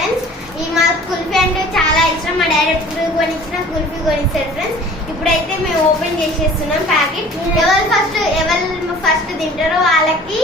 Friends. ఈ మాకు కుల్ఫీ అంటే చాలా ఇష్టం. మా డాడీ ఎప్పుడు కొనిచ్చిన కుల్ఫీ కొనిస్తారు ఫ్రెండ్స్. ఇప్పుడైతే మేము ఓపెన్ చేసేస్తున్నాం ప్యాకెట్. ఎవరు ఫస్ట్ తింటారో వాళ్ళకి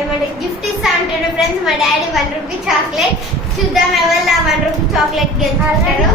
ఏమంటే గిఫ్ట్ ఇస్తా అంటారు ఫ్రెండ్స్. మా డాడీ ₹1 చాక్లెట్. చూద్దాం ఎవరు ఆ ₹1 చాక్లెట్ గెలుచుకుంటారు.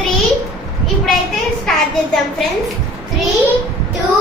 3 ఇప్పుడైతే స్టార్ట్ చేద్దాం ఫ్రెండ్స్. 3, 2,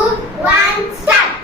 1 స్టార్ట్.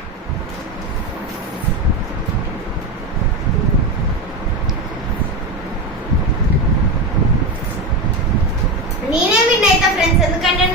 నేనే విన్ అవుతా ఫ్రెండ్స్, ఎందుకంటే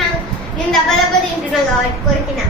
నేను దెబ్బ తింటున్నా కాబట్టి. కొరికిన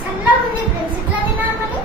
సన్నగా ఉంది ఫ్రెండ్స్. ఇట్లా తినాలి,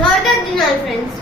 నోట తినాలి ఫ్రెండ్స్.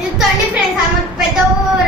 ఇది తొండి ఫ్రెండ్స్. ఆమెకు పెద్ద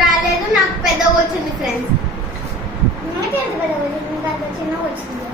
రాలేదు, నాకు పెద్ద వచ్చింది ఫ్రెండ్స్. నాకే ఎంత పెద్ద వచ్చింది, ఇంకా అంత చిన్నగా వచ్చింది.